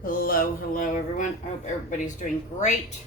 Hello everyone. I hope everybody's doing great.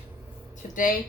Today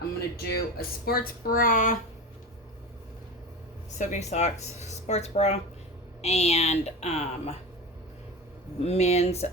I'm going to do a sports bra, silky socks, sports bra, and men's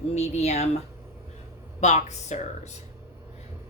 medium boxers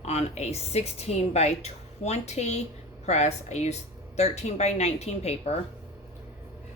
on a 16 by 20 press. I use 13 by 19 paper.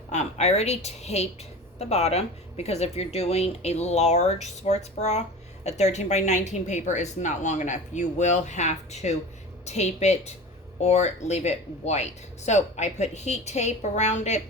I already taped the bottom because if you're doing a large sports bra, a 13 by 19 paper is not long enough. You will have to tape it or leave it white. So I put heat tape around it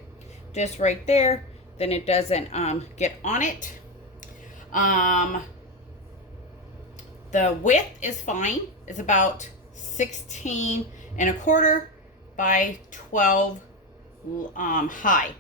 just right there, then it doesn't get on it. The width is fine. It's about 16.25 by 12 high.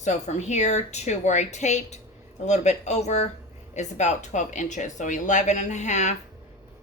So from here to where I taped, a little bit over, is about 12 inches. So 11.5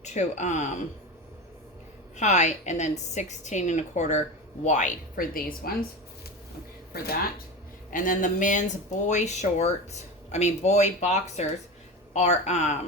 to high, and then 16.25 wide for these ones. Okay, for that. And then the men's boy boxers are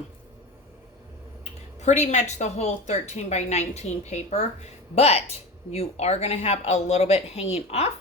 pretty much the whole 13 by 19 paper, but you are going to have a little bit hanging off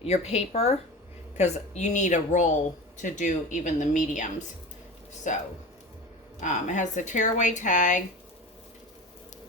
your paper because you need a roll to do even the mediums. So it has the tearaway tag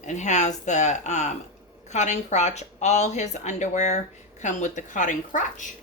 and has the cotton crotch. All his underwear come with the cotton crotch.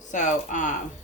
So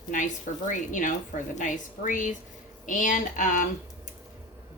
nice for breeze, for the nice breeze, and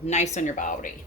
nice on your body.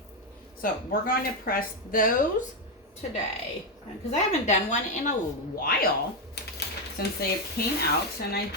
So we're going to press those today because I haven't done one in a while since they came out, and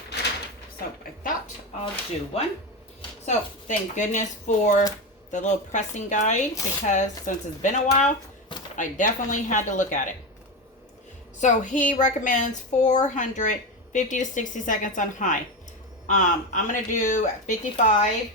so I thought I'll do one. So thank goodness for the little pressing guide, because since it's been a while, I definitely had to look at it. So he recommends 450 to 60 seconds on high. I'm gonna do 55,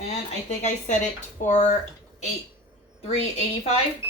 and I think I set it for 385.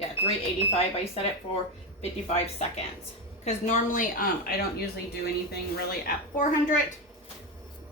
Yeah, 385. I set it for 55 seconds. Because normally I don't usually do anything really at 400.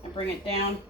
I bring it down.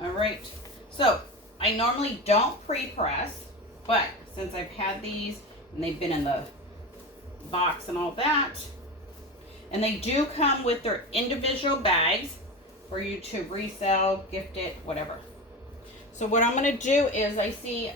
All right. So I normally don't pre-press, but since I've had these and they've been in the box and all that, and they do come with their individual bags for you to resell, gift it, whatever. So what I'm going to do is, I see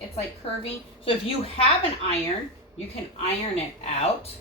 it's like curving. So if you have an iron, you can iron it out.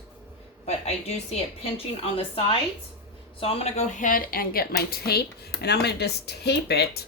But I do see it pinching on the sides. So I'm going to go ahead and get my tape, and I'm going to just tape it.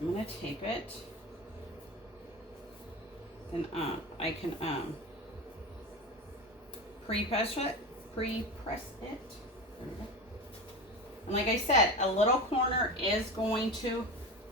I'm going to tape it. Then I can pre-press it. And like I said, a little corner is going to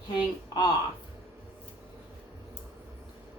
hang off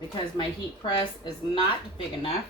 because my heat press is not big enough.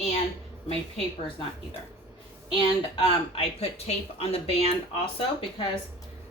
And my paper is not either. And I put tape on the band also because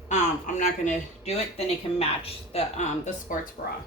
I'm not going to do it. Then it can match the sports bra.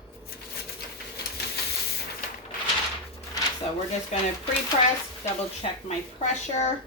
So we're just going to pre-press, double check my pressure,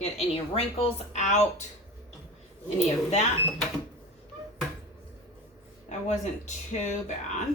get any wrinkles out, any of that. That wasn't too bad.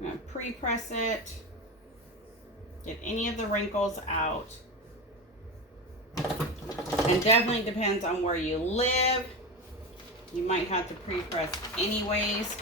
I'm going to pre-press it, get any of the wrinkles out. And definitely depends on where you live. You might have to pre-press anyways.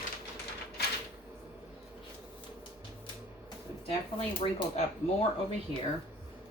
It definitely wrinkled up more over here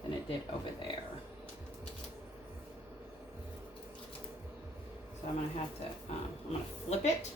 than it did over there. So I'm going to have to, I'm going to flip it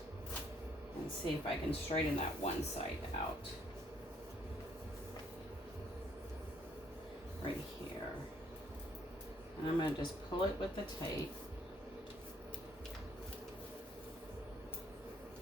and see if I can straighten that one side out. Right here. And I'm going to just pull it with the tape.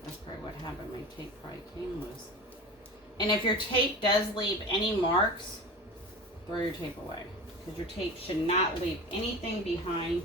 That's probably what happened. My tape probably came loose. And if your tape does leave any marks, throw your tape away. Because your tape should not leave anything behind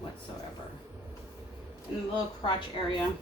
whatsoever. In the little crotch area,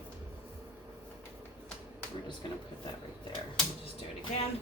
we're just going to put that right there. We'll just do it again.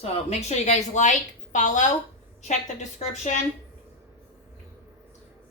So make sure you guys like, follow, check the description.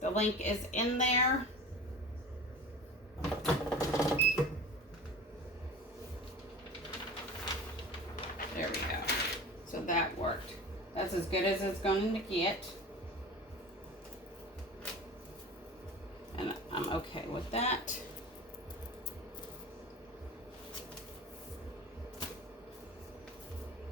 The link is in there. There we go. So that worked. That's as good as it's going to get. And I'm okay with that.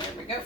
There we go.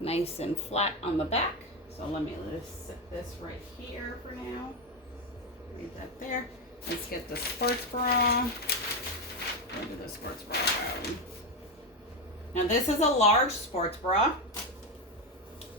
Nice and flat on the back. So let me just set this right here for now. Leave that there. Let's get the sports bra. Where did the sports bra go? Now this is a large sports bra.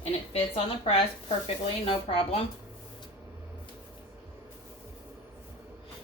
And it fits on the press perfectly, no problem.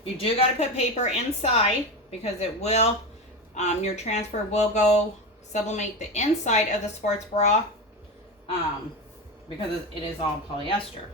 You do got to put paper inside because it will, your transfer will go sublimate the inside of the sports bra because it is all polyester.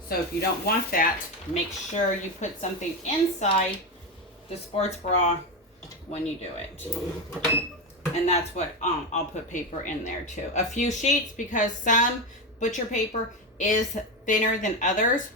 So if you don't want that, make sure you put something inside the sports bra when you do it. And that's what I'll put paper in there too. A few sheets because some butcher paper is thinner than others.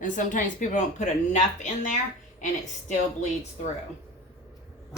And sometimes people don't put enough in there and it still bleeds through.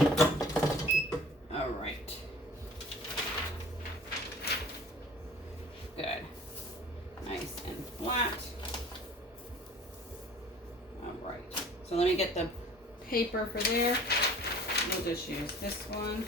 All right. Good. Nice and flat. All right. So let me get the paper for there. We'll just use this one.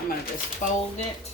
I'm going to just fold it.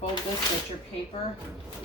Fold this butcher paper.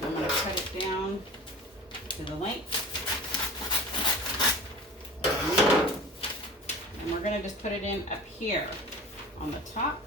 I'm going to cut it down to the length. And we're going to just put it in up here on the top.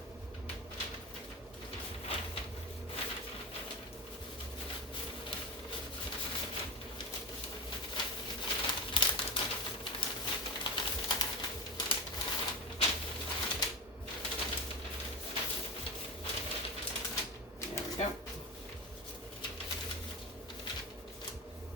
There we go.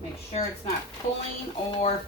Make sure it's not pulling or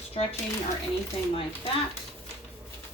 stretching or anything like that.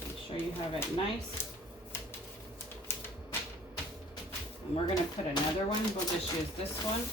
Make sure you have it nice. And we're going to put another one. We'll just use this one.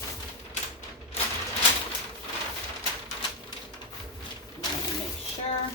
I'm going to make sure.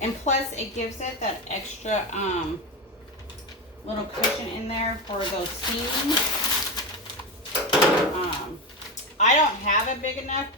And plus it gives it that extra little cushion in there for those seams. I don't have a big enough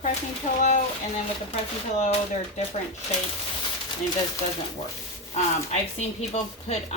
pressing pillow, and then with the pressing pillow, they're different shapes, and it just doesn't work. I've seen people put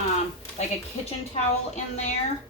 like a kitchen towel in there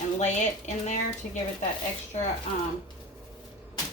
and lay it in there to give it that extra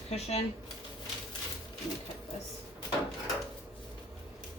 cushion. Let me cut this.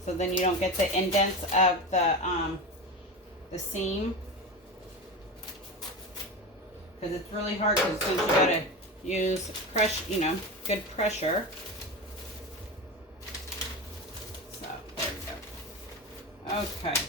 So then you don't get the indents of the seam. Because it's really hard because since you gotta use pressure, you know, good pressure. So there we go. Okay.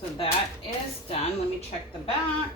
So that is done. Let me check the back.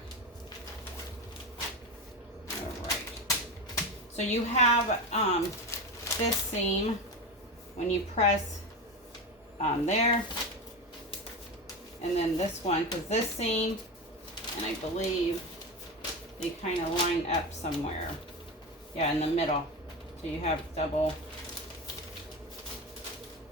All right. So you have this seam when you press there, and then this one, because this seam, and I believe they kind of line up somewhere. Yeah, in the middle. So you have double.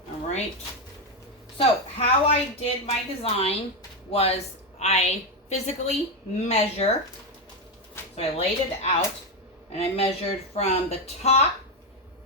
All right. So how I did my design was I physically measure. So I laid it out and I measured from the top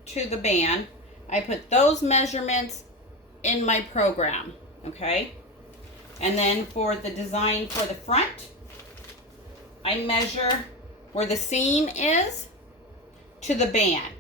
to the band. I put those measurements in my program. Okay. And then for the design for the front, I measure where the seam is to the band.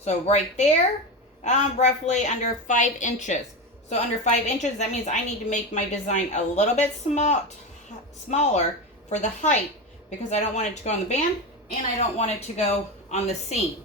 So right there, roughly under 5 inches. So under 5 inches, that means I need to make my design a little bit smaller for the height because I don't want it to go on the band and I don't want it to go on the seam.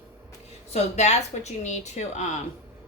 So that's what you need to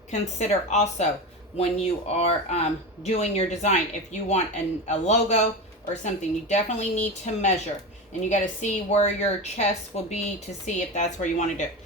consider also when you are doing your design. If you want a logo or something, you definitely need to measure. And you got to see where your chest will be to see if that's where you want to do it.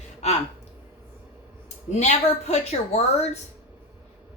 Never put your words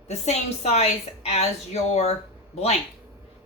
the same size as your blank.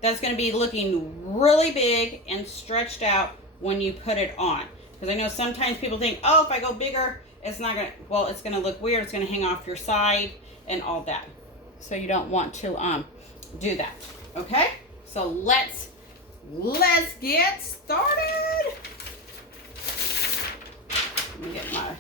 That's going to be looking really big and stretched out when you put it on. Because I know sometimes people think, oh, if I go bigger, it's not going to, well, it's going to look weird. It's going to hang off your side and all that. So you don't want to do that. Okay? So let's get started. Let me get my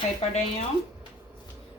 paper down.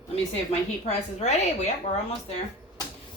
Let me see if my heat press is ready. Yep, we're almost there.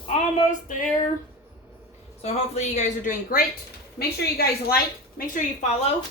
Almost there. So hopefully you guys are doing great. Make sure you guys like. Make sure you follow.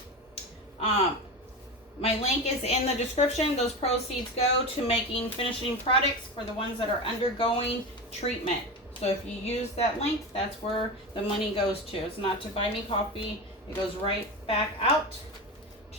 My link is in the description. Those proceeds go to making finishing products for the ones that are undergoing treatment. So if you use that link, that's where the money goes to. It's not to buy me coffee. It goes right back out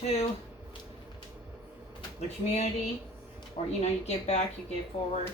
to the community. Or, you know, you give back, you give forward.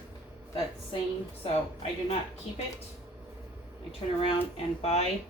That saying. So I do not keep it. I turn around and buy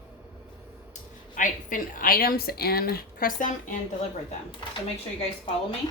items and press them and deliver them. So make sure you guys follow me.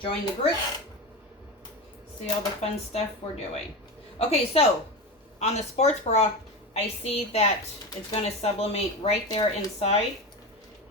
Join the group. See all the fun stuff we're doing. Okay, so on the sports bra, I see that it's going to sublimate right there inside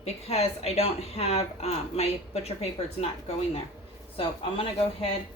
because I don't have my butcher paper. It's not going there. So I'm going to go ahead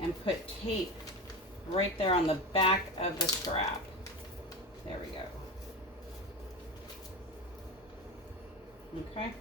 and put tape right there on the back of the strap. There we go. Okay.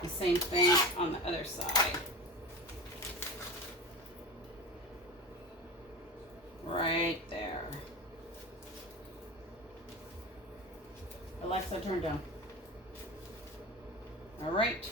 The same thing on the other side. Right there. Alexa, turn down. All right.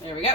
There we go.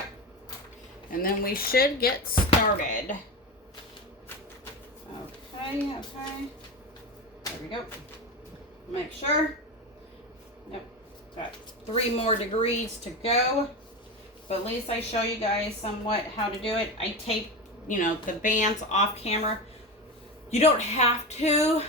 And then we should get started. Okay, okay. There we go. Make sure. Yep. Got 3 more degrees to go. But at least I show you guys somewhat how to do it. I tape, you know, the bands off camera. You don't have to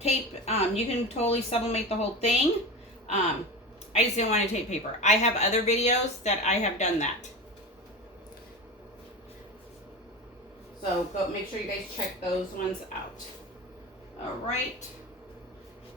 tape. You can totally sublimate the whole thing. I just didn't want to tape paper. I have other videos that I have done that. So go make sure you guys check those ones out. All right,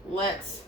let's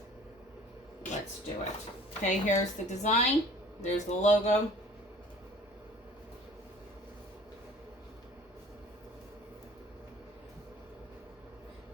do it. Okay, here's the design. There's the logo.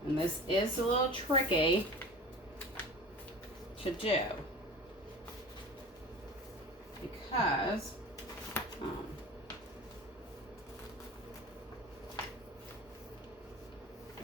And this is a little tricky to do because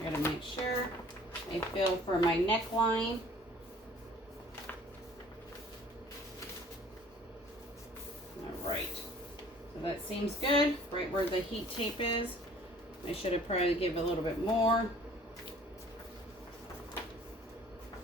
I gotta make sure I feel for my neckline. All right, so that seems good. Right where the heat tape is. I should have probably given a little bit more.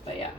But yeah,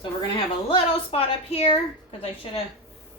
so we're gonna have a little spot up here because I should have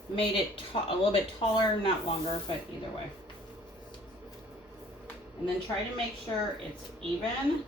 made it a little bit taller, not longer, but either way. And then try to make sure it's even.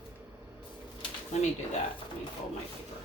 Let me do that. Let me fold my paper.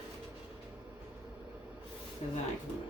Because then I can move.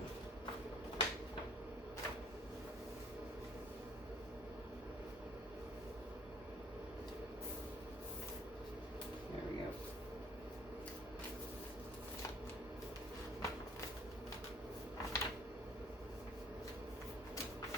There we go.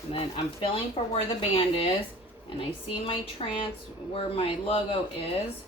And then I'm feeling for where the band is. And I see my where my logo is.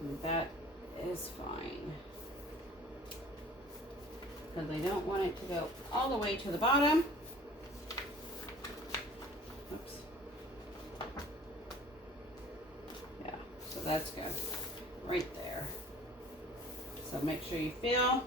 And that is fine. Because I don't want it to go all the way to the bottom. Oops. Yeah, so that's good. Right there. So make sure you feel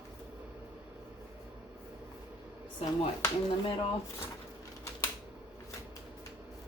somewhat in the middle.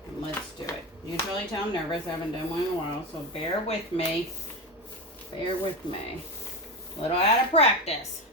And let's do it. You can totally tell I'm nervous. I haven't done one in a while, so bear with me. Bear with me. A little out of practice.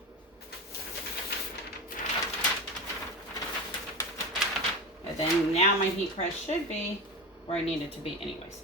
But then now my heat press should be where I need it to be anyways.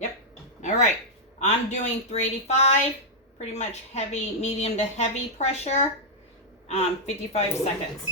Yep. All right. I'm doing 385. Pretty much heavy, medium to heavy pressure. 55 seconds.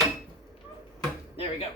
There we go.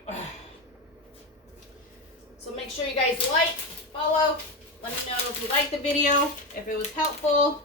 So make sure you guys like, follow, let me know if you liked the video, if it was helpful,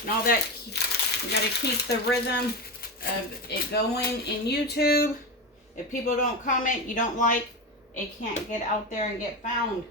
and all that. You gotta keep the rhythm of it going in YouTube. If people don't comment, you don't like, it can't get out there and get found.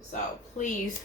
So please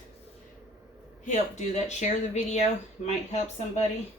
help do that. Share the video. It might help somebody.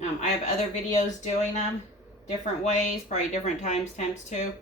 I have other videos doing them different ways, probably different temps too.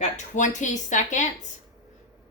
Got 20 seconds.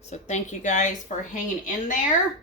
So thank you guys for hanging in there.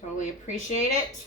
Totally appreciate it.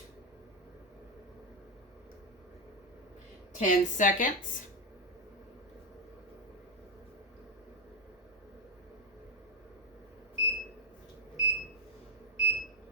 10 seconds.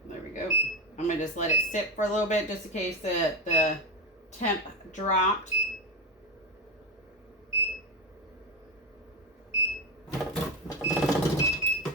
There we go. I'm going to just let it sit for a little bit just in case the temp dropped.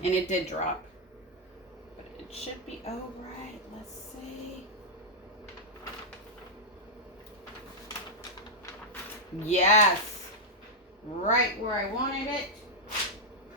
And it did drop. But it should be all right. Let's see. Yes. Right where I wanted it.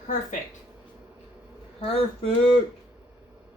Perfect. Perfect.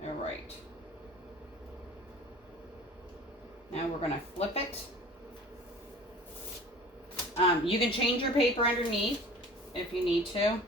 All right. Now we're going to flip it. You can change your paper underneath if you need to.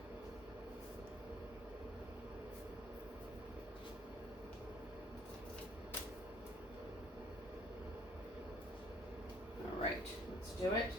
All right, let's do it.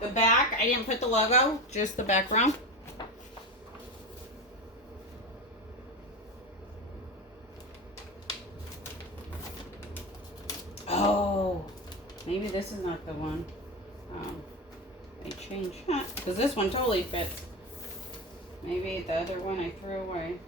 The back, I didn't put the logo, just the background. Oh, maybe this is not the one. I changed, because this one totally fits. Maybe the other one I threw away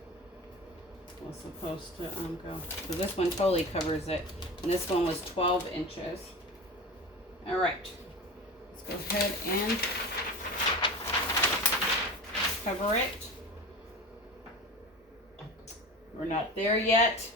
was supposed to go. So this one totally covers it. And this one was 12 inches. All right. Let's go ahead and cover it. We're not there yet.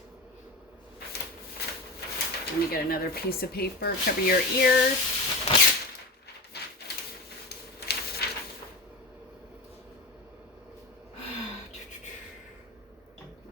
Let me get another piece of paper. Cover your ears.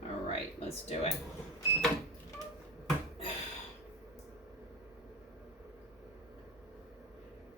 All right, let's do it.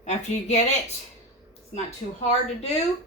After you get it, it's not too hard to do.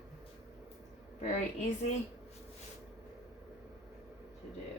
Very easy to do.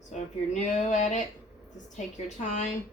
So if you're new at it, just take your time.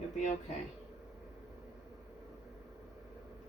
You'll be okay.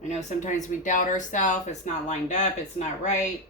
I know sometimes we doubt ourselves. It's not lined up. It's not right.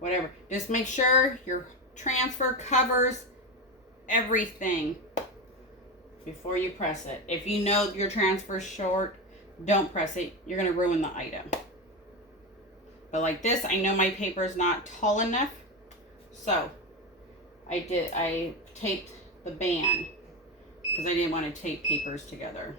Whatever. Just make sure your transfer covers everything before you press it. If you know your transfer's short, don't press it. You're going to ruin the item. But like this, I know my paper is not tall enough. So I taped the band because I didn't want to tape papers together.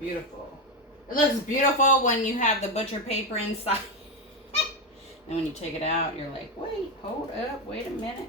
Beautiful. It looks beautiful when you have the butcher paper inside. And when you take it out, you're like, wait, hold up, wait a minute.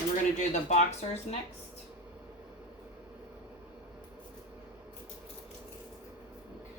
And we're going to do the boxers next.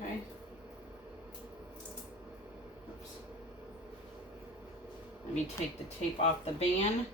Okay. Oops. Let me take the tape off the band.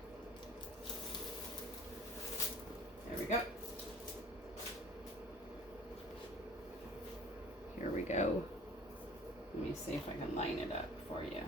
There we go. Here we go. Let me see if I can line it up for you.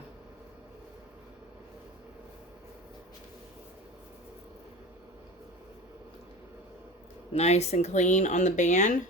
Nice and clean on the band.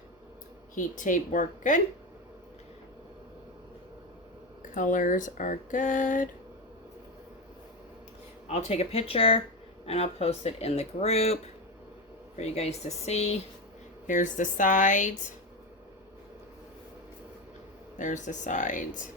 Heat tape worked good. Colors are good. I'll take a picture and I'll post it in the group for you guys to see. Here's the sides. There's the sides.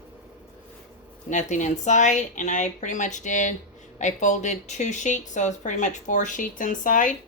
Nothing inside, and I pretty much I folded 2 sheets, so it's pretty much 4 sheets inside.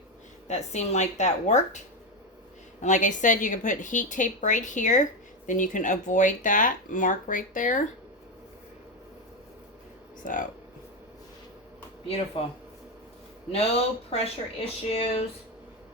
That seemed like that worked. And like I said, you can put heat tape right here, then you can avoid that mark right there. So, beautiful. No pressure issues,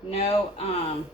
no,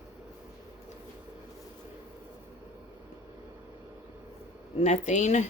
nothing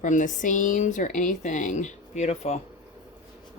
from the seams or anything. Beautiful.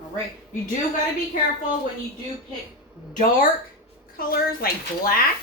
All right, you do got to be careful when you do pick dark colors like black.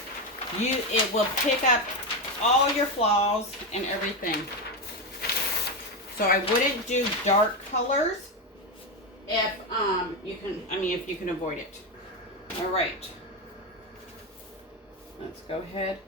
It will pick up all your flaws and everything. So I wouldn't do dark colors if if you can avoid it. All right, let's go ahead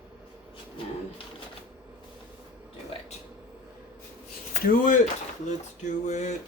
and do it. Do it. Let's do it.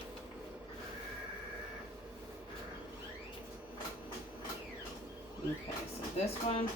Okay, so this one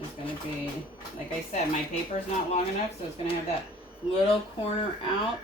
is going to be, like I said, my paper is not long enough, so it's going to have that little corner out.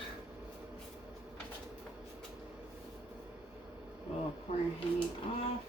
Little corner hanging off.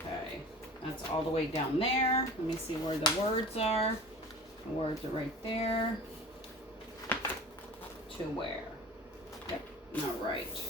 Okay, that's all the way down there. Let me see where the words are. The words are right there. To where? Yep, all right.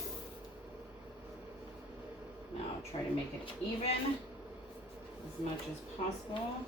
Now I'll try to make it even as much as possible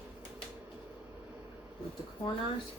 with the corners.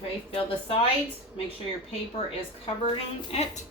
Okay, fill the sides. Make sure your paper is covering it.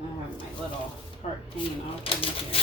I have my little part hanging off over here.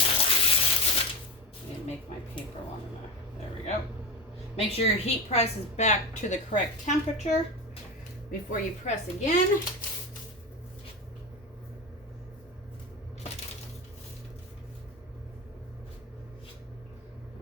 I didn't make my paper long enough. There we go. Make sure your heat press is back to the correct temperature before you press again.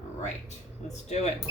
All right, let's do it.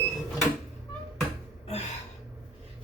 I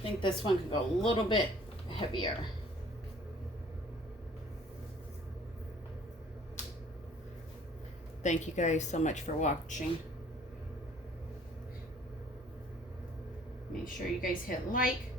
think this one could go a little bit heavier. Thank you guys so much for watching. Make sure you guys hit like.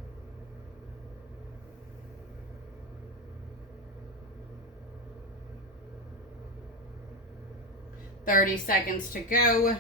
"30 seconds to go."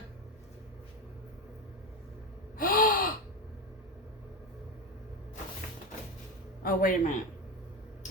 Oh, wait a minute.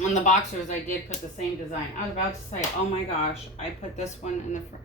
On the boxers, I did put the same design. I was about to say, oh my gosh, I put this one in the front.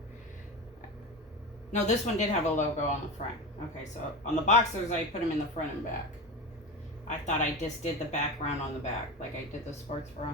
No, this one did have a logo on the front. Okay, so on the boxers, I put them in the front and back. I thought I just did the background on the back, like I did the sports bra.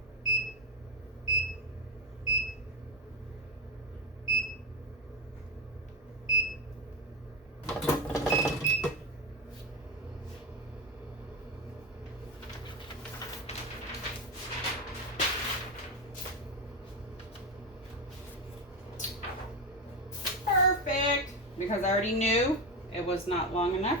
Because I already knew it was not long enough.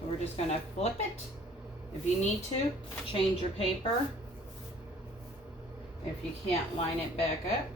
We're just going to flip it. If you need to, change your paper if you can't line it back up.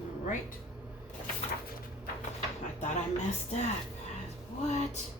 All right. I thought I messed up. What?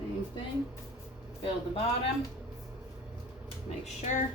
Same thing. Fill the bottom. Make sure.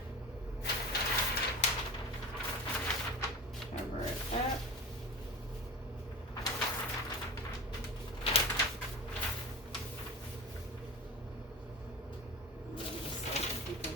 Cover it up.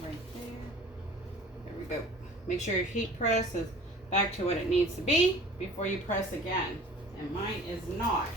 Right there. There we go. Make sure your heat press is back to what it needs to be before you press again. And mine is not.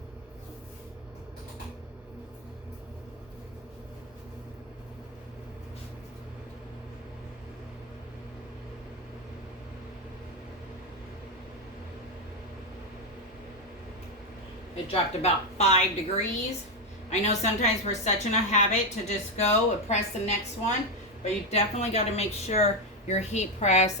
It dropped about 5 degrees. I know sometimes we're such in a habit to just go and press the next one, but you definitely got to make sure your heat press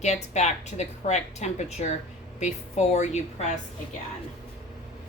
gets back to the correct temperature before you press again.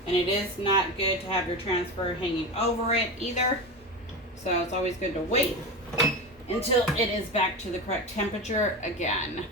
And it is not good to have your transfer hanging over it either. So it's always good to wait until it is back to the correct temperature again.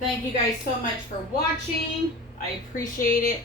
Thank you guys so much for watching. I appreciate it.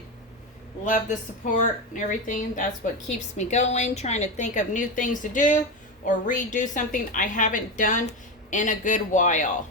Love the support and everything. That's what keeps me going, trying to think of new things to do or redo something I haven't done in a good while.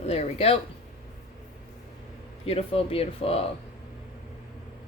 There we go. Beautiful, beautiful.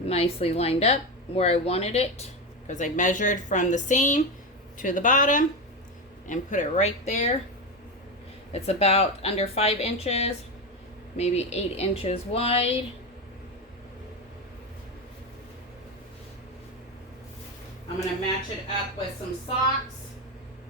Nicely lined up where I wanted it, because I measured from the seam to the bottom and put it right there. It's about under 5 inches, maybe 8 inches wide. I'm going to match it up with some socks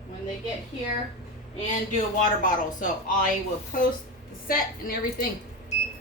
when they get here and do a water bottle. So I will post the set and everything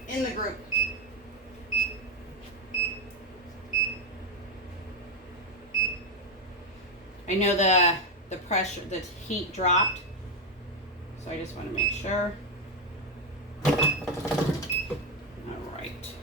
in the group. I know the pressure, the heat dropped. So I just want to make sure. All right.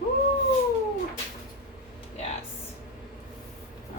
Woo! Yes.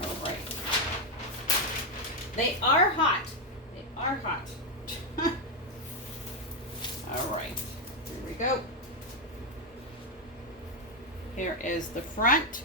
All right. They are hot. They are hot. All right. Here we go. Here is the front.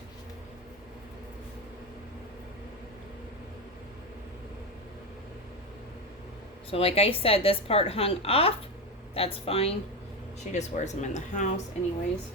So like I said, this part hung off. That's fine. She just wears them in the house anyways.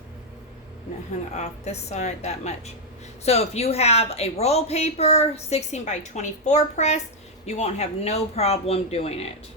And it hung off this side that much. So if you have a roll paper 16 by 24 press, you won't have no problem doing it.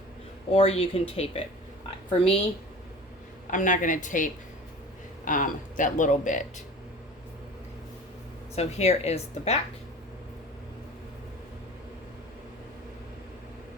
Or you can tape it. For me, I'm not going to tape that little bit. So here is the back.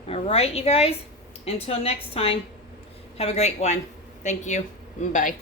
All right, you guys, until next time, have a great one. Thank you. Bye.